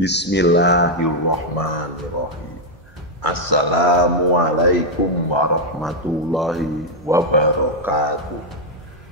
Bismillahirrahmanirrahim. Assalamualaikum warahmatullahi wabarakatuh.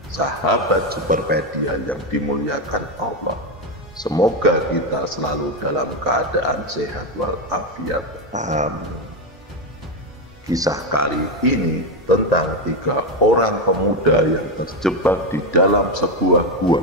Sahabat Superpedia yang dimuliakan Allah, semoga kita selalu dalam keadaan sehat walafiat. Amin. Kisah kali ini tentang 3 orang pemuda yang terjebak di dalam sebuah gua.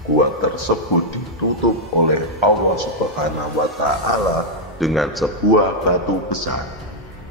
Gua tersebut ditutup oleh Allah Subhanahu wa Ta'ala dengan sebuah batu besar,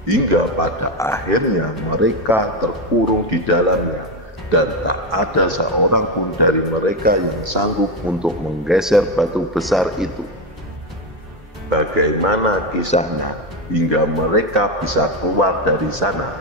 hingga pada akhirnya mereka terkurung di dalamnya, dan tak ada seorang pun dari mereka yang sanggup untuk menggeser batu besar itu. Bagaimana kisahnya hingga mereka bisa keluar dari sana?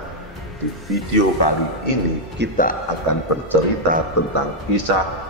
Di video kali ini kita akan bercerita tentang kisah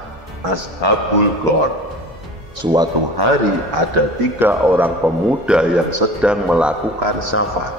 Ashabul Ghar. Suatu hari ada 3 orang pemuda yang sedang melakukan safar.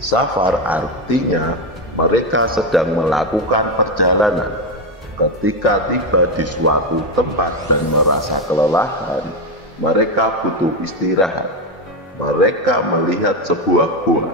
Safar artinya mereka sedang melakukan perjalanan. Ketika tiba di suatu tempat dan merasa kelelahan, mereka butuh istirahat. Mereka melihat sebuah gua,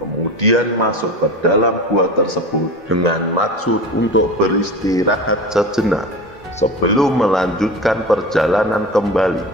kemudian masuk ke dalam gua tersebut dengan maksud untuk beristirahat sejenak sebelum melanjutkan perjalanan kembali.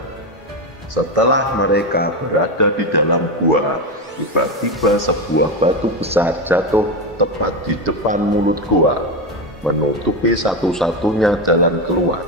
Setelah mereka berada di dalam gua, tiba-tiba sebuah batu besar jatuh tepat di depan mulut gua, menutupi satu-satunya jalan keluar.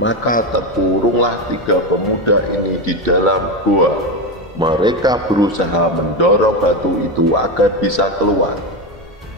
Maka terkurunglah 3 pemuda ini di dalam gua. Mereka berusaha mendorong batu itu agar bisa keluar.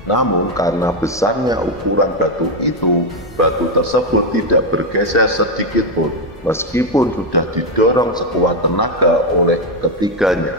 Namun karena besarnya ukuran batu itu, batu tersebut tidak bergeser sedikit pun, meskipun sudah didorong sekuat tenaga oleh ketiganya.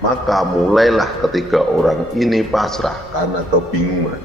Maka mulailah ketiga orang ini pasrah karena kebingungan.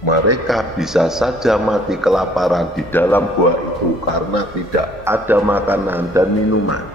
Mereka bisa saja mati kelaparan di dalam gua itu karena tidak ada makanan dan minuman.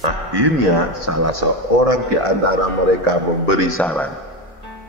Akhirnya salah seorang di antara mereka memberi saran,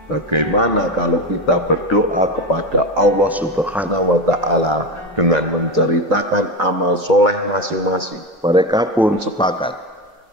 bagaimana kalau kita berdoa kepada Allah Subhanahu wa Ta'ala dengan menceritakan amal soleh masing-masing? Mereka pun sepakat,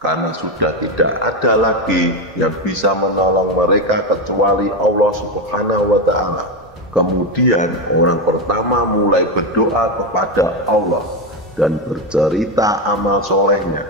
karena sudah tidak ada lagi yang bisa menolong mereka kecuali Allah Subhanahu wa Ta'ala. Kemudian orang pertama mulai berdoa kepada Allah dan bercerita amal solehnya.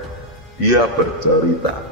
Dia bercerita,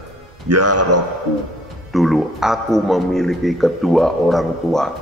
"Ya Rabbku, dulu aku memiliki kedua orang tua,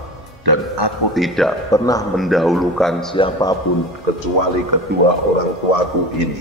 dan aku tidak pernah mendahulukan siapapun kecuali kedua orang tuaku ini,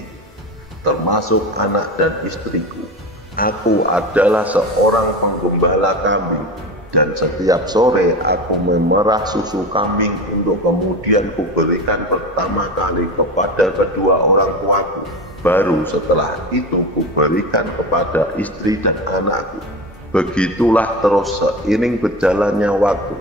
termasuk anak dan istriku. Aku adalah seorang penggembala kambing, dan setiap sore aku memerah susu kambing untuk kemudian kuberikan pertama kali kepada kedua orang tuaku. Baru setelah itu kuberikan kepada istri dan anakku. Begitulah terus seiring berjalannya waktu.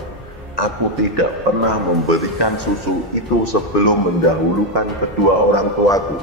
Aku tidak pernah memberikan susu itu sebelum mendahulukan kedua orang tuaku.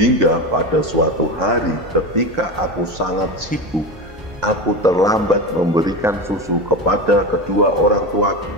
Hingga pada suatu hari ketika aku sangat sibuk, aku terlambat memberikan susu kepada kedua orang tuaku.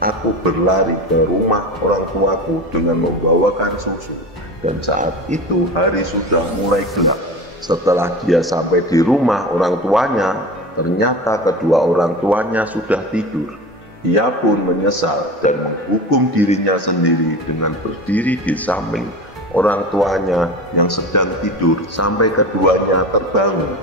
Aku berlari ke rumah orang tuaku dengan membawakan susu, dan saat itu hari sudah mulai gelap. Setelah dia sampai di rumah orang tuanya, ternyata kedua orang tuanya sudah tidur. Ia pun menyesal dan menghukum dirinya sendiri dengan berdiri di samping orang tuanya yang sedang tidur sampai keduanya terbangun.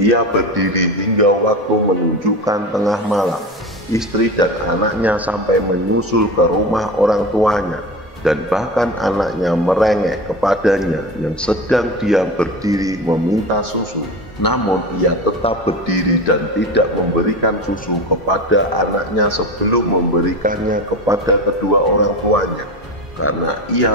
Ia berdiri hingga waktu menunjukkan tengah malam. Istri dan anaknya sampai menyusul ke rumah orang tuanya, dan bahkan anaknya merengek kepadanya yang sedang diam berdiri meminta susu. Namun ia tetap berdiri dan tidak memberikan susu kepada anaknya sebelum memberikannya kepada kedua orang tuanya, karena ia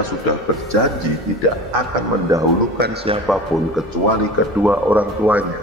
sudah berjanji tidak akan mendahulukan siapapun kecuali kedua orang tuanya.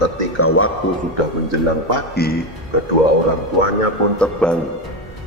Ketika waktu sudah menjelang pagi, kedua orang tuanya pun terbangun.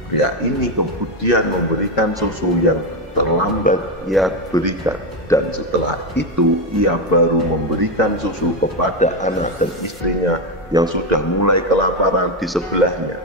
Pria ini kemudian memberikan susu yang terlambat ia berikan, dan setelah itu ia baru memberikan susu kepada anak dan istrinya yang sudah mulai kelaparan di sebelahnya.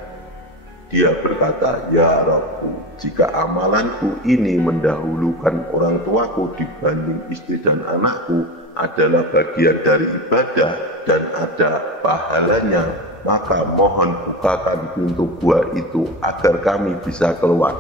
Dia berkata, "Ya Rabbku, jika amalanku ini mendahulukan orang tuaku dibanding istri dan anakku, adalah bagian dari ibadah dan ada pahalanya, maka mohon bukakan pintu gua itu agar kami bisa keluar.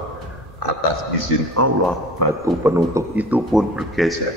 Atas izin Allah, batu penutup itu pun bergeser,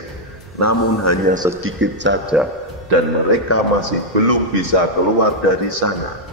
namun hanya sedikit saja, dan mereka masih belum bisa keluar dari sana.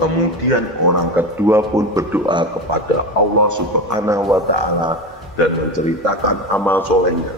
Kemudian orang kedua pun berdoa kepada Allah Subhanahu wa Ta'ala dan menceritakan amal solehnya.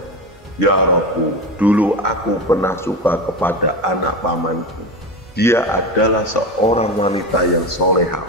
Ya Rabbu, dulu aku pernah suka kepada anak pamanku. Dia adalah seorang wanita yang soleha,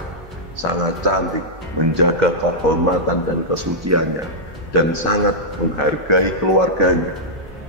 sangat cantik, menjaga kehormatan dan kesuciannya, dan sangat menghargai keluarganya.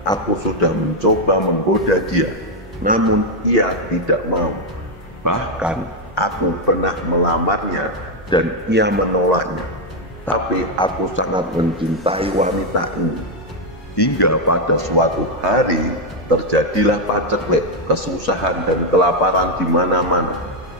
Aku sudah mencoba menggoda dia, namun ia tidak mau. Bahkan aku pernah melamarnya dan ia menolaknya. Tapi aku sangat mencintai wanita ini. Hingga pada suatu hari terjadilah paceklik, kesusahan dan kelaparan di mana-mana.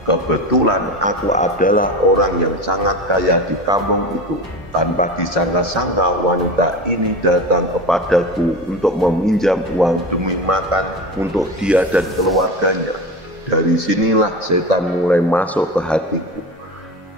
Kebetulan aku adalah orang yang sangat kaya di kampung itu. Tanpa disangka-sangka wanita ini datang kepadaku untuk meminjam uang demi makan untuk dia dan keluarganya. Dari sinilah setan mulai masuk ke hatiku.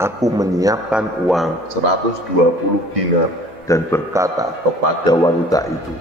Aku menyiapkan uang 120 dinar dan berkata kepada wanita itu,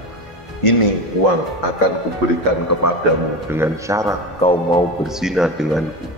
"Ini uang akan kuberikan kepadamu dengan syarat kau mau berzina denganku.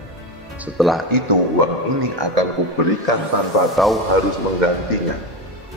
Setelah itu uang ini akan kuberikan tanpa kau harus menggantinya."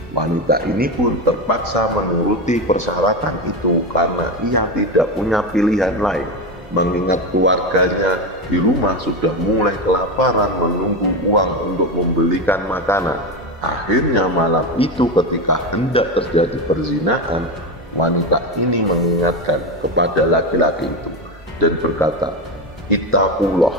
Wanita ini pun terpaksa menuruti persyaratan itu karena ia tidak punya pilihan lain, mengingat keluarganya di rumah sudah mulai kelaparan menunggu uang untuk membelikan makanan. Akhirnya malam itu ketika hendak terjadi perzinahan, wanita ini mengingatkan kepada laki-laki itu dan berkata, "Ittaqullah,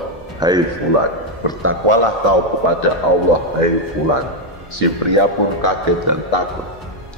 hai fulan, bertakwalah kau kepada Allah, hai fulan." Si pria pun kaget dan takut.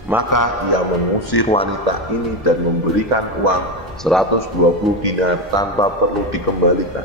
Maka ia mengusir wanita ini dan memberikan uang 120 dinar tanpa perlu dikembalikan.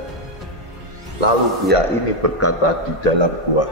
Lalu pria ini berkata di dalam gua,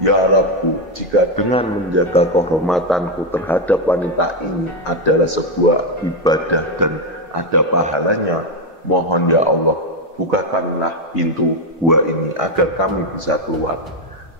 "Ya Rabbu, jika dengan menjaga kehormatanku terhadap wanita ini adalah sebuah ibadah dan ada pahalanya, mohon ya Allah, bukakanlah pintu gua ini agar kami bisa keluar."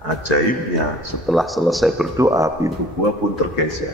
Ajaibnya, setelah selesai berdoa, pintu gua pun tergeser.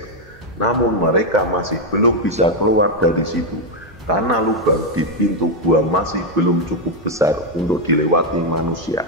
Namun mereka masih belum bisa keluar dari situ, karena lubang di pintu gua masih belum cukup besar untuk dilewati manusia.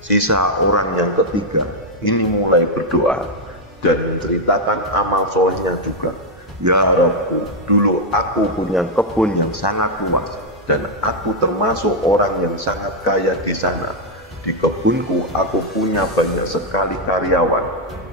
Sisa orang yang ketiga ini mulai berdoa dan menceritakan amal solehnya juga. "Ya Rabbu, dulu aku punya kebun yang sangat luas dan aku termasuk orang yang sangat kaya di sana. Di kebunku aku punya banyak sekali karyawan.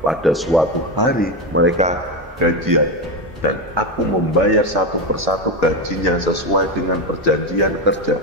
Pada suatu hari mereka gajian dan aku membayar satu persatu gajinya sesuai dengan perjanjian kerja.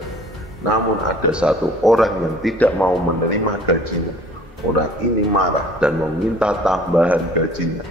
Namun ada satu orang yang tidak mau menerima gajinya. Orang ini marah dan meminta tambahan gajinya.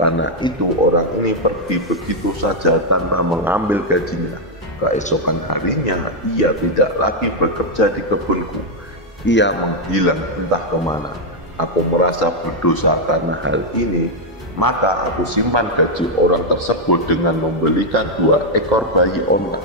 Karena itu orang ini pergi begitu saja tanpa mengambil gajinya. Keesokan harinya ia tidak lagi bekerja di kebunku. Ia menghilang entah kemana. Aku merasa berdosa karena hal ini. Maka aku simpan gaji orang tersebut dengan membelikan 2 ekor bayi onta,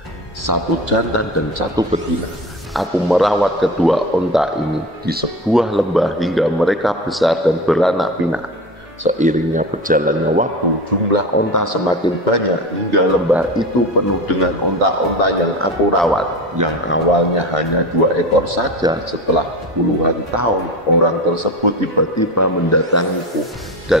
1 jantan dan 1 betina. Aku merawat kedua onta ini di sebuah lembah hingga mereka besar dan beranak pinak. Seiringnya berjalannya waktu, jumlah onta semakin banyak hingga lembah itu penuh dengan onta-onta yang aku rawat. Yang awalnya hanya 2 ekor saja, setelah puluhan tahun orang tersebut tiba-tiba mendatangiku dan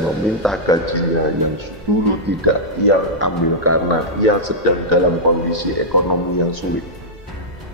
meminta gajinya yang dulu tidak ia ambil karena ia sedang dalam kondisi ekonomi yang sulit.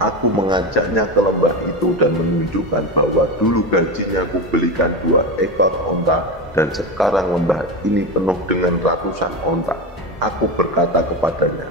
Aku mengajaknya ke lembah itu dan menunjukkan bahwa dulu gajinya aku belikan 2 ekor onta dan sekarang lembah ini penuh dengan ratusan onta. Aku berkata kepadanya,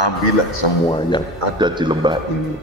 "Ambillah semua yang ada di lembah ini.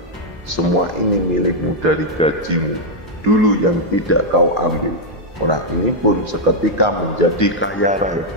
Semua ini milikmu dari gajimu dulu yang tidak kau ambil." Orang ini pun seketika menjadi kaya raya.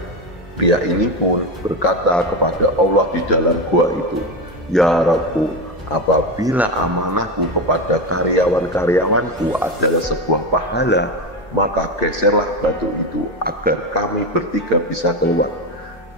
Pria ini pun berkata kepada Allah di dalam gua itu, "Ya Rabbu, apabila amanahku kepada karyawan-karyawanku adalah sebuah pahala, maka geserlah batu itu agar kami bertiga bisa keluar."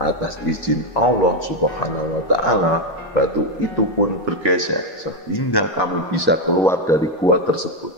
Atas izin Allah Subhanahu wa Ta'ala, batu itu pun bergeser sehingga kami bisa keluar dari gua tersebut.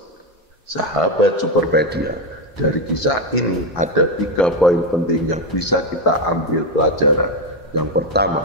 Sahabat Superpedia, dari kisah ini ada 3 poin penting yang bisa kita ambil pelajaran. Yang pertama,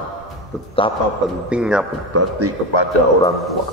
betapa pentingnya berbakti kepada orang tua,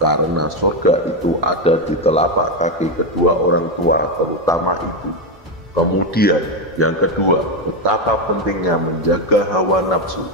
karena surga itu ada di telapak kaki kedua orang tua terutama itu. Kemudian yang kedua, betapa pentingnya menjaga hawa nafsu.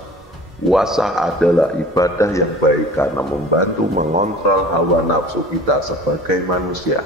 Puasa adalah ibadah yang baik karena membantu mengontrol hawa nafsu kita sebagai manusia.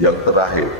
Yang terakhir,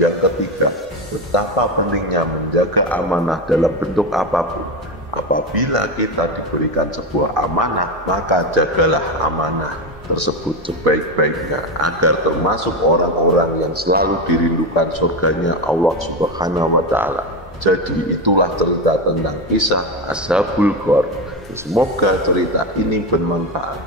yang ketiga, betapa pentingnya menjaga amanah dalam bentuk apapun. Apabila kita diberikan sebuah amanah, maka jagalah amanah tersebut sebaik-baiknya agar termasuk orang-orang yang selalu dirindukan surganya Allah Subhanahu wa Ta'ala. Jadi itulah cerita tentang kisah Ashabul Ghor. Semoga cerita ini bermanfaat.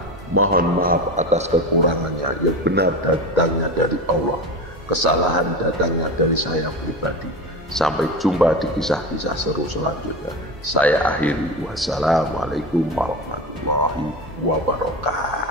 Mohon maaf atas kekurangannya, yang benar datangnya dari Allah, kesalahan datangnya dari saya pribadi. Sampai jumpa di kisah-kisah seru selanjutnya. Saya akhiri. Wassalamualaikum warahmatullahi wabarakatuh.